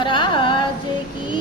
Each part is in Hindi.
महाराज की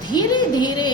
धीरे धीरे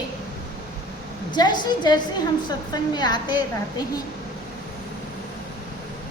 जैसे जैसे हम सत्संग में आते रहते हैं,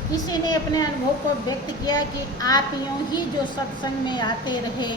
किसी ने अपने अनुभव को व्यक्त किया कि आप यूं ही जो सत्संग में आते रहे,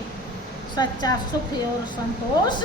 सच्चा सुख और संतोष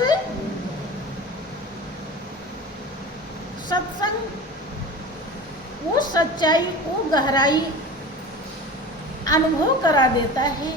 सत्संग वो सच्चाई वो गहराई अनुभव करा देता है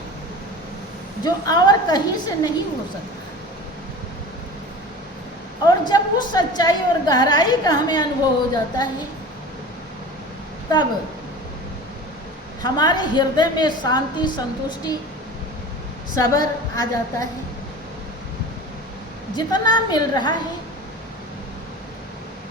जो और कहीं से नहीं हो सकता। और जब वो सच्चाई और गहराई का हमें अनुभव हो जाता है, तब हमारे हृदय में शांति, संतुष्टि, सब्र आ जाता है। जितना मिल रहा है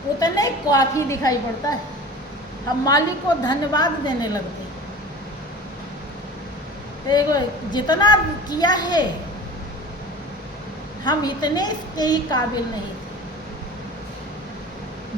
उतने काफी दिखाई पड़ता है। हम मालिक को धन्यवाद देने लगते हैं। देखो, जितना किया है हम इतने के ही काबिल नहीं थे।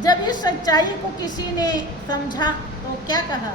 जब इस सच्चाई को किसी ने समझा तो क्या कहा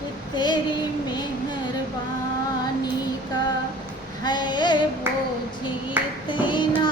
कि तेरी मेहरबानी का है बोझ इतना,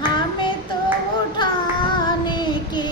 हमें तो उठाने के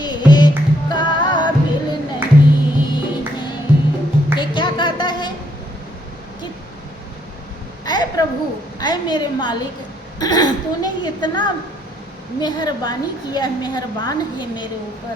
काबिल नहीं है। ये क्या कहता है कि ऐ प्रभु, ऐ मेरे मालिक, तूने इतना मेहरबानी किया, मेहरबान है मेरे ऊपर,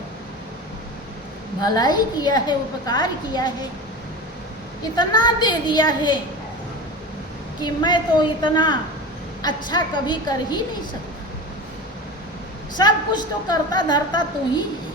भलाई किया है, उपकार किया है, इतना दे दिया है कि मैं तो इतना अच्छा कभी कर ही नहीं सकता। सब कुछ तो करता धरता तू ही है,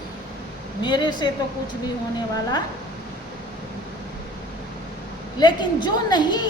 मेरे से तो कुछ भी होने वाला। लेकिन जो नहीं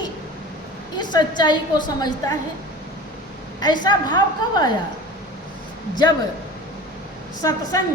इस सच्चाई को समझता है, ऐसा भाव कब आया? जब सत्संग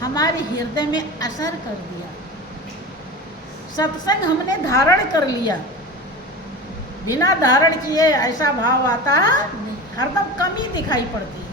हमारे हृदय में असर कर दिया, सत्संग हमने धारण कर लिया। बिना धारण किए ऐसा भाव आता नहीं, हरदम कमी दिखाई पड़ती है।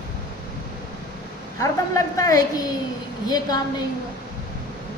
हरदम लगता है कि ये काम नहीं हुआ,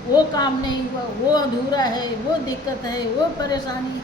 वो काम नहीं हुआ, वो अधूरा है, वो दिक्कत है, वो परेशानी है,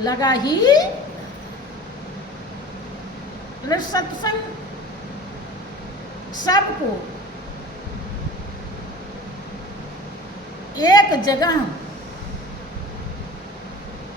लगा ही। सत्संग सबको एक जगह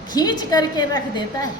खींच करके रख देता है।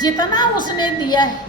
जितना उसने दिया है,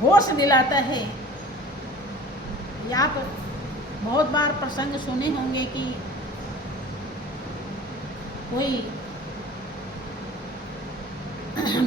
होश दिलाता है। आप बहुत बार प्रसंग सुने होंगे कि कोई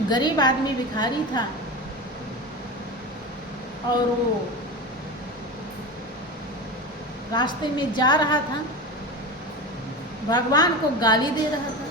गरीब आदमी भिखारी था और वो रास्ते में जा रहा था, भगवान को गाली दे रहा था।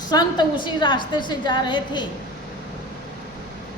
संत उसी रास्ते से जा रहे थे,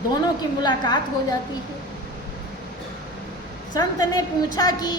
दोनों की मुलाकात हो जाती है। संत ने पूछा कि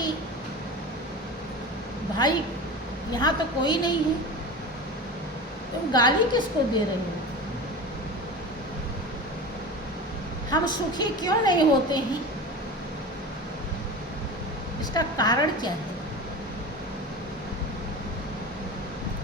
भाई, यहाँ तो कोई नहीं है, तुम गाली किसको दे रहे हो? हम सुखी क्यों नहीं होते हैं? इसका कारण क्या है?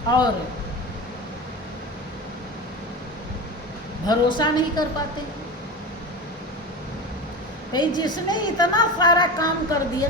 और भरोसा नहीं कर पाते। भाई, जिसने इतना सारा काम कर दिया,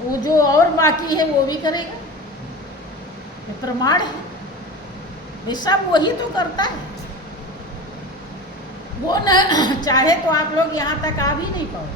वो जो और बाकी है वो भी करेगा, ये प्रमाण है। भाई, सब वही तो करता है। वो न चाहे तो आप लोग यहाँ तक आ भी नहीं पाओ,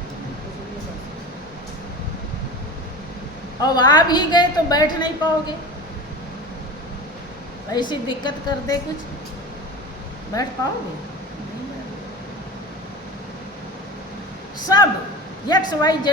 और आ भी गए तो बैठ नहीं पाओगे। ऐसी दिक्कत कर दे कुछ, बैठ पाओगे? सब XYZ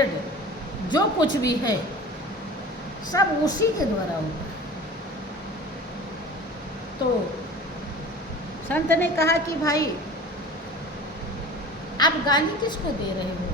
जो कुछ भी है, सब उसी के द्वारा होगा। तो संत ने कहा कि भाई, आप गाली किसको दे रहे हो?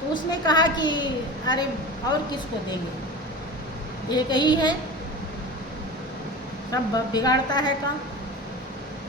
तो उसने कहा कि अरे, और किसको देंगे, एक ही है, सब बिगाड़ता है काम।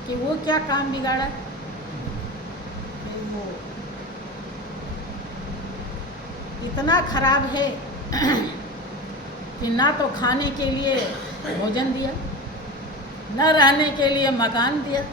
कि वो क्या काम बिगाड़ा कि वो इतना खराब है कि ना तो खाने के लिए भोजन दिया, न रहने के लिए मकान दिया,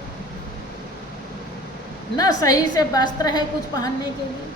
न सही से वस्त्र है कुछ पहनने के लिए।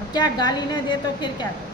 अब क्या गाली नहीं दे तो फिर क्या करे?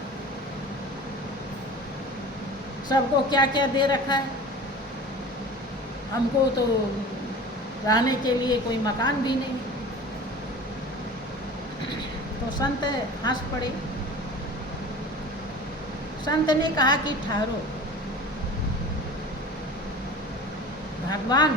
सबको क्या क्या दे रखा है, हमको तो रहने के लिए कोई मकान भी नहीं। तो संत हंस पड़े। संत ने कहा कि ठहरो, भगवान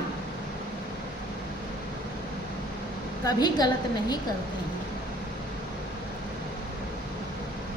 कभी गलत नहीं करते हैं,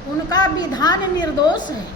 उनका विधान निर्दोष है,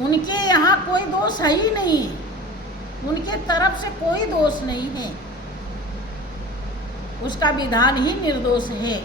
उनके यहाँ कोई दोष है ही नहीं, उनके तरफ से कोई दोष नहीं है, उसका विधान ही निर्दोष है।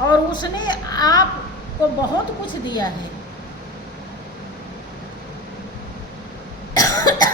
और उसने आपको बहुत कुछ दिया है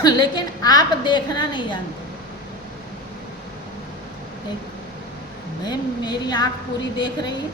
लेकिन आप देखना नहीं जानते। मेरी आँख पूरी देख रही है,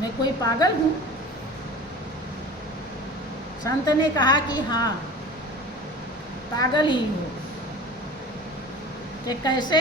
मैं कोई पागल हूँ? संत ने कहा कि हाँ पागल ही हो। कि कैसे?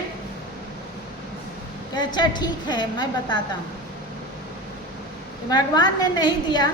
कि अच्छा ठीक है मैं बताता हूँ। भगवान ने नहीं दिया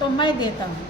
तो मैं देता हूँ।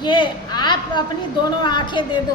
ये आप अपनी दोनों आंखें दे दो,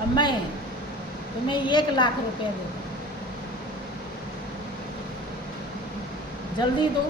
अब मैं तुम्हें 1 लाख रुपया दे दूँ, जल्दी दो।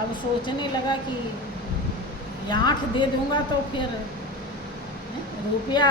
अब सोचने लगा कि ये आँख दे दूंगा तो फिर रुपया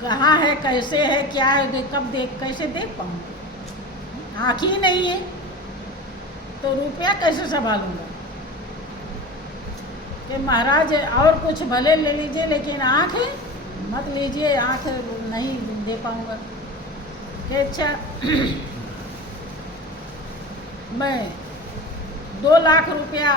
कहाँ है, कैसे है, क्या है, कब देख, कैसे देख पाऊँगा? आँख ही नहीं है तो रुपया कैसे संभालूंगा? कि महाराज और कुछ भले ले लीजिए लेकिन आँख मत लीजिए, आँख नहीं दे पाऊँगा। कि अच्छा मैं 2 लाख रुपया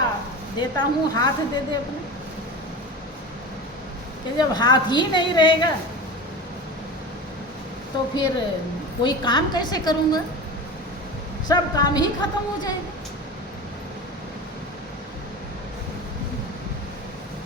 देता हूँ, हाथ दे दे अपने। कि जब हाथ ही नहीं रहेगा तो फिर कोई काम कैसे करूँगा? सब काम ही खत्म हो जाएगा।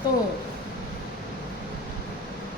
तो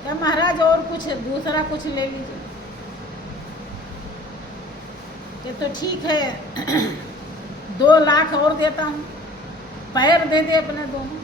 क्या महाराज और कुछ दूसरा कुछ ले लीजिए। कि तो ठीक है 2 लाख और देता हूँ, पैर दे दे अपने दोनों।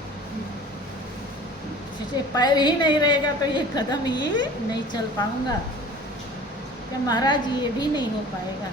पैर ही नहीं रहेगा तो ये कदम ही नहीं चल पाऊंगा। कि महाराज ये भी नहीं हो पाएगा।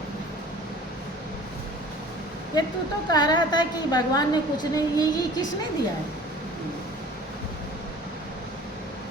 ये तू तो कह रहा था कि भगवान ने कुछ नहीं, ये किसने दिया है?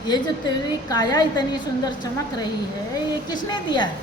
ये जो तेरी काया इतनी सुंदर चमक रही है ये किसने दिया है?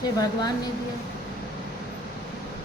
कि भगवान ने दिया।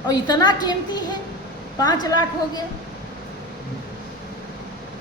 और इतना कीमती है, 5 लाख हो गया।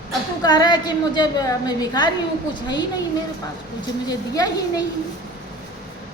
अब तू कह रहा है कि मैं भिखारी हूँ, कुछ है ही नहीं मेरे पास, कुछ मुझे दिया ही नहीं।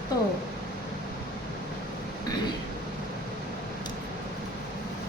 तो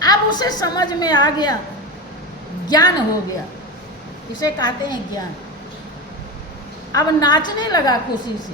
अब उसे समझ में आ गया, ज्ञान हो गया, इसे कहते हैं ज्ञान। अब नाचने लगा खुशी से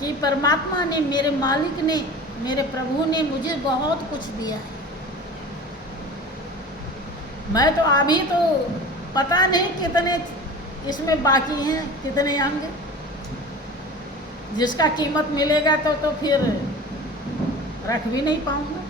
कि परमात्मा ने, मेरे मालिक ने, मेरे प्रभु ने मुझे बहुत कुछ दिया है। मैं तो अभी तो पता नहीं कितने इसमें बाकी हैं, कितने अंग, जिसका कीमत मिलेगा तो फिर रख भी नहीं पाऊंगा।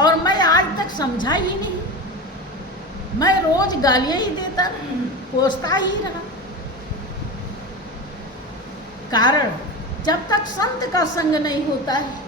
और मैं आज तक समझा ही नहीं, मैं रोज गालियां ही देता, कोसता ही रहा। कारण जब तक संत का संग नहीं होता है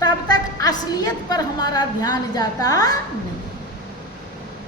तब तक असलियत पर हमारा ध्यान जाता नहीं,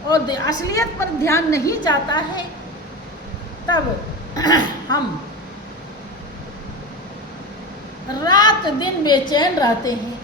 और असलियत पर ध्यान नहीं जाता है तब हम रात दिन बेचैन रहते हैं।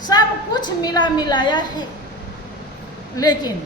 सब कुछ मिला मिलाया है लेकिन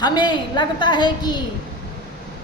हमें लगता है कि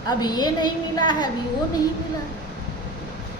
अभी ये नहीं मिला है, अभी वो नहीं मिला है।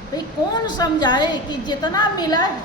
भाई कौन समझाए कि जितना मिला है,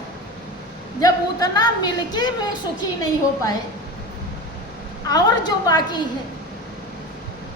जब उतना मिलके में सुखी नहीं हो पाए, और जो बाकी है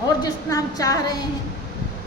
और जितना हम चाह रहे हैं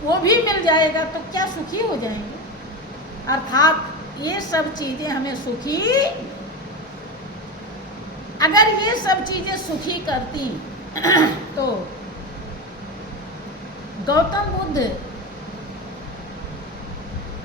वो भी मिल जाएगा तो क्या सुखी हो जाएंगे? अर्थात ये सब चीज़ें हमें सुखी, अगर ये सब चीज़ें सुखी करती तो गौतम बुद्ध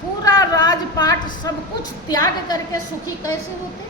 पूरा राजपाट सब कुछ त्याग करके सुखी कैसे होते?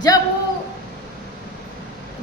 जब वो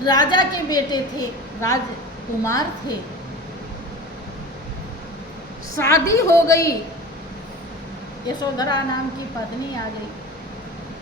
राजा के बेटे थे, राजकुमार थे, शादी हो गई, यशोधरा नाम की पत्नी आ गई,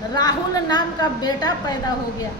राहुल नाम का बेटा पैदा हो गया।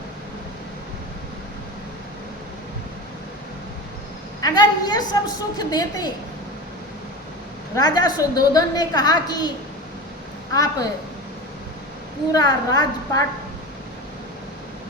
अगर ये सब सुख देते, राजा सुद्धोधन ने कहा कि आप पूरा राजपाट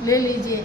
ले लीजिए,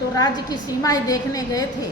तो राज्य की सीमाएं देखने गए थे।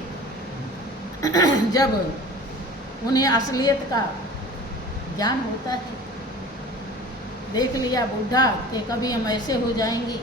जब उन्हें असलियत का ज्ञान होता है, देख लिया बुढ़ा कि कभी हम ऐसे हो जाएंगे,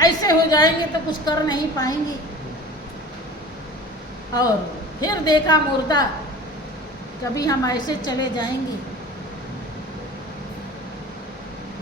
ऐसे हो जाएंगे तो कुछ कर नहीं पाएंगे, और फिर देखा मुर्दा, कभी हम ऐसे चले जाएंगे।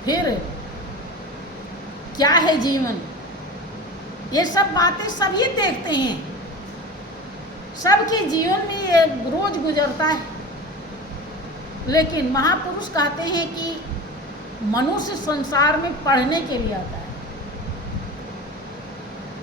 फिर क्या है जीवन? ये सब बातें सभी देखते हैं, सबके जीवन में ये रोज गुजरता है। लेकिन महापुरुष कहते हैं कि मनुष्य संसार में पढ़ने के लिए आता है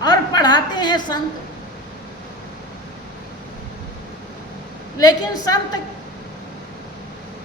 और पढ़ाते हैं संत, लेकिन संत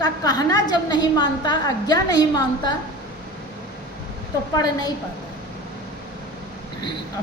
का कहना जब नहीं मानता, आज्ञा नहीं मानता, तो पढ़ नहीं पाता।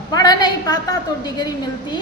पढ़ नहीं पाता तो डिग्री मिलती।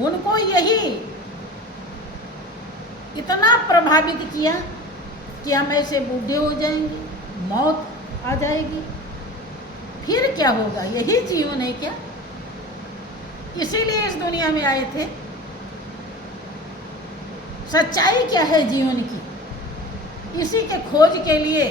उनको यही इतना प्रभावित किया कि हम ऐसे बूढ़े हो जाएंगे, मौत आ जाएगी, फिर क्या होगा? यही जीवन है क्या? इसीलिए इस दुनिया में आए थे। सच्चाई क्या है जीवन की, इसी के खोज के लिए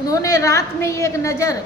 उन्होंने रात में एक नज़र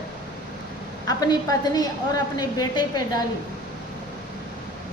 अपनी पत्नी और अपने बेटे पे डाली,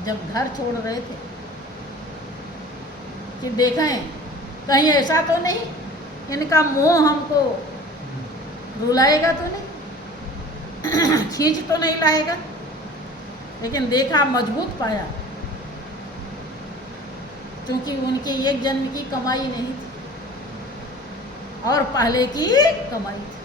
जब घर छोड़ रहे थे, कि देखें कहीं ऐसा तो नहीं इनका मोह हमको रुलाएगा तो नहीं, खींच तो नहीं लाएगा। लेकिन देखा, मजबूत पाया, क्योंकि उनकी एक जन्म की कमाई नहीं थी और पहले की कमाई थी।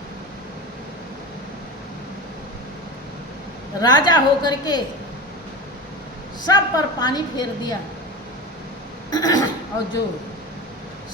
राजा होकर के सब पर पानी फेर दिया और जो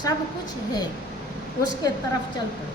सब कुछ है उसके तरफ चल पड़े।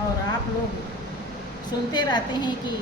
और आप लोग सुनते रहते हैं कि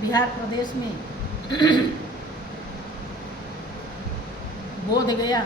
बिहार प्रदेश में बोध गया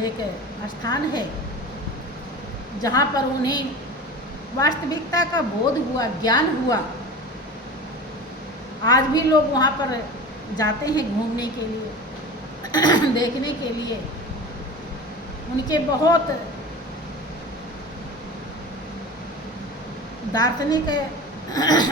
एक स्थान है जहाँ पर उन्हें वास्तविकता का बोध हुआ, ज्ञान हुआ। आज भी लोग वहाँ पर जाते हैं घूमने के लिए, देखने के लिए। उनके बहुत दार्शनिक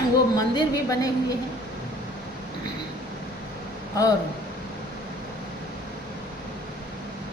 वो मंदिर भी बने हुए हैं और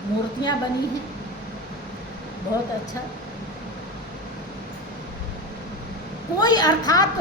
मूर्तियाँ बनी हैं, बहुत अच्छा। कोई अर्थात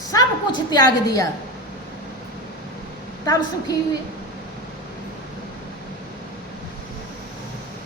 सब कुछ त्याग दिया तब सुखी हुए।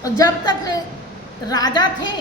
और जब तक राजा थे,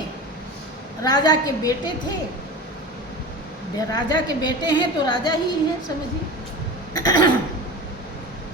राजा के बेटे थे, राजा के बेटे हैं तो राजा ही हैं समझिए,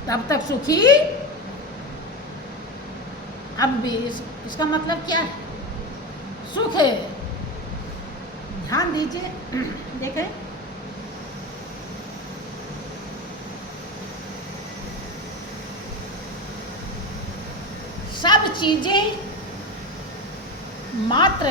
तब तक सुखी। अब भी इसका मतलब क्या है? सुख है। ध्यान दीजिए, देखें, सब चीजें मात्र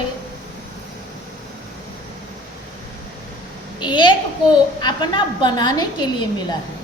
एक को अपना बनाने के लिए मिला है,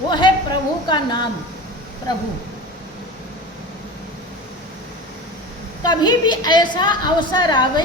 वो है प्रभु का नाम। प्रभु कभी भी ऐसा अवसर आवे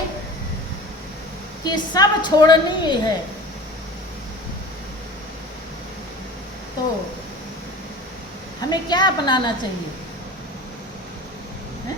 कि सब छोड़नी है तो हमें क्या अपनाना चाहिए? है?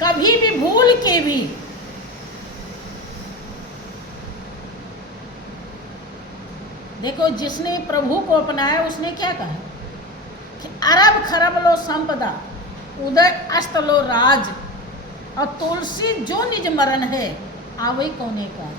कभी भी भूल के भी देखो, जिसने प्रभु को अपनाया उसने क्या कहा कि अरब खरब लो संपदा, उदय अस्त लो राज, और तुलसी जो निज मरण है आवई कौने काज।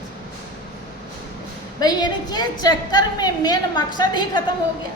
भाई यानी कि चक्कर में मेन मकसद ही खत्म हो गया,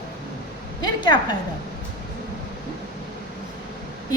फिर क्या फायदा?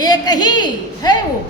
एक ही है वो,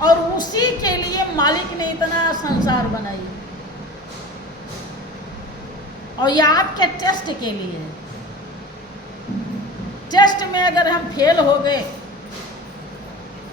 और उसी के लिए मालिक ने इतना संसार बनाई, और ये आपके टेस्ट के लिए है। टेस्ट में अगर हम फेल हो गए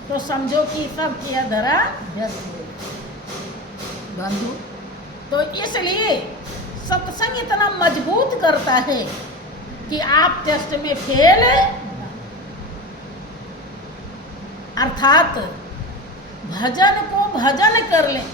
तो समझो कि सब किया धरा व्यर्थ हो बंधु। तो इसलिए सत्संग इतना मजबूत करता है कि आप टेस्ट में फेल, अर्थात भजन को भजन कर लें।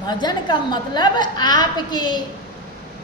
भजन का मतलब आपके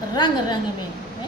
रंग रंग में है?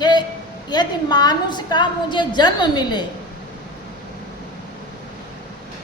कि यदि मानुष का मुझे जन्म मिले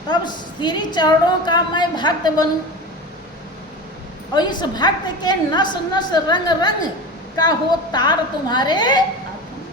तब श्री चरणों का मैं भक्त बनूं, और इस भक्त के नस नस रंग रंग का हो तार तुम्हारे हाथों।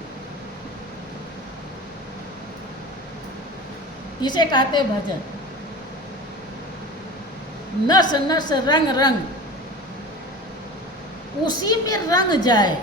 इसे कहते भजन। नस नस रंग रंग, उसी में रंग जाए।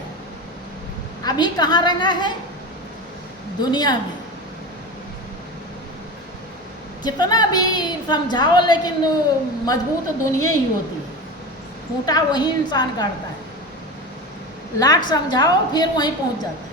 अभी कहाँ रंगा है? दुनिया में। कितना भी समझाओ लेकिन मजबूत दुनिया ही होती है, खूंटा वही इंसान काटता है। लाख समझाओ फिर वहीं पहुंच जाता है।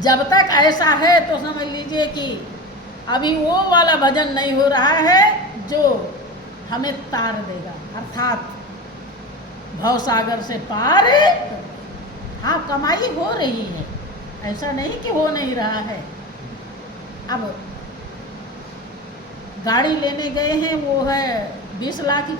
जब तक ऐसा है तो समझ लीजिए कि अभी वो वाला भजन नहीं हो रहा है जो हमें तार देगा, अर्थात भवसागर से पार। हाँ, कमाई हो रही है, ऐसा नहीं कि हो नहीं रहा है। अब गाड़ी लेने गए हैं, वो है 20 लाख की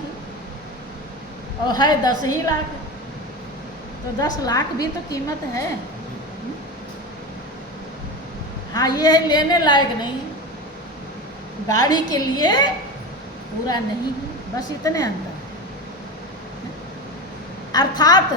और है 10 ही लाख, तो 10 लाख भी तो कीमत है। हाँ, ये है लेने लायक नहीं, गाड़ी के लिए पूरा नहीं है, बस इतने अंदर। अर्थात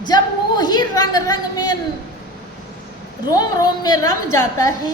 जब वो ही रंग रंग में, रोम रोम में रम जाता है,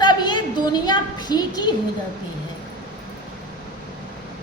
तब ये दुनिया फीकी हो जाती है।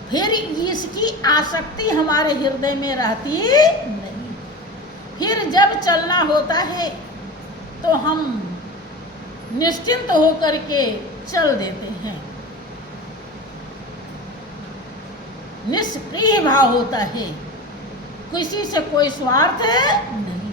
फिर इसकी आसक्ति हमारे हृदय में रहती नहीं। फिर जब चलना होता है तो हम निश्चिंत होकर के चल देते हैं, निष्प्रिय भाव होता है, किसी से कोई स्वार्थ नहीं।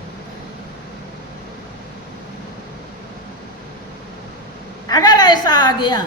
अगर ऐसा आ गया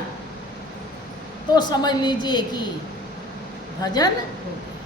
तो समझ लीजिए कि भजन हो गया।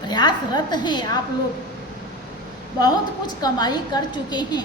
प्रयासरत हैं आप लोग, बहुत कुछ कमाई कर चुके हैं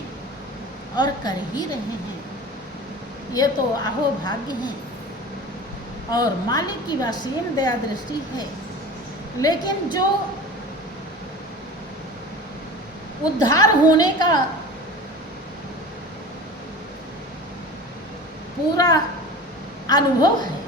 और कर ही रहे हैं, ये तो अहो भाग्य हैं और मालिक की असीम दया दृष्टि है। लेकिन जो उद्धार होने का पूरा अनुभव है,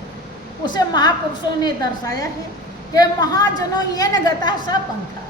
उसे महापुरुषों ने दर्शाया है कि महाजनों ये न गता सब पंथा।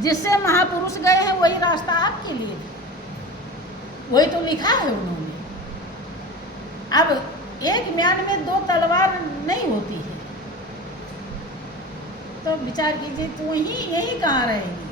जिससे महापुरुष गए हैं वही रास्ता आपके लिए, वही तो लिखा है उन्होंने। अब एक म्यान में 2 तलवार नहीं होती है, तो विचार कीजिए तो यही कहाँ रहेगी?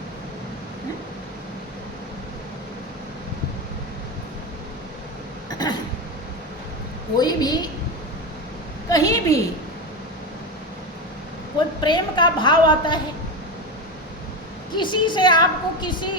कोई भी कहीं भी कोई प्रेम का भाव आता है, किसी से आपको किसी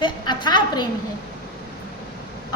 से अथाह प्रेम है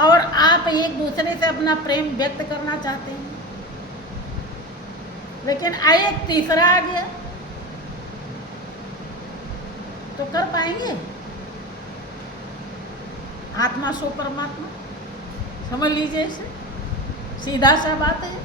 और आप एक दूसरे से अपना प्रेम व्यक्त करना चाहते हैं, लेकिन एक तीसरा आ गया तो कर पाएंगे? आत्मा सो परमात्मा, समझ लीजिए इसे, सीधा सा बात है।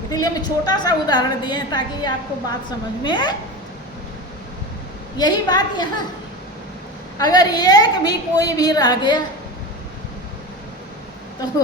इसलिए हम छोटा सा उदाहरण दिए हैं ताकि आपको बात समझ में। यही बात यहाँ, अगर एक भी कोई भी रह गया तो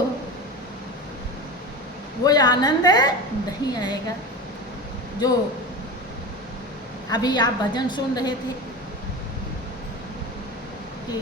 वो आनंद नहीं आएगा। जो अभी आप भजन सुन रहे थे कि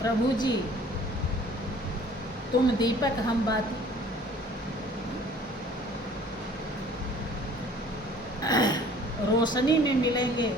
प्रभु जी तुम दीपक हम बाती, रोशनी में मिलेंगे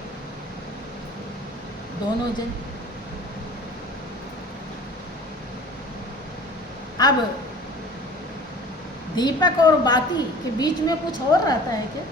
दोनों जन। अब दीपक और बाती के बीच में कुछ और रहता है क्या?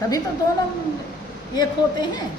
तभी तो दोनों एक होते हैं,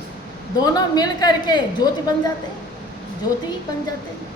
दोनों मिल करके ज्योति बन जाते हैं, ज्योति बन जाते हैं।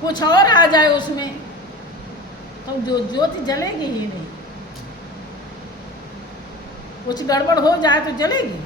कुछ और आ जाए उसमें तो जो ज्योति जलेगी ही नहीं, कुछ गड़बड़ हो जाए तो जलेगी।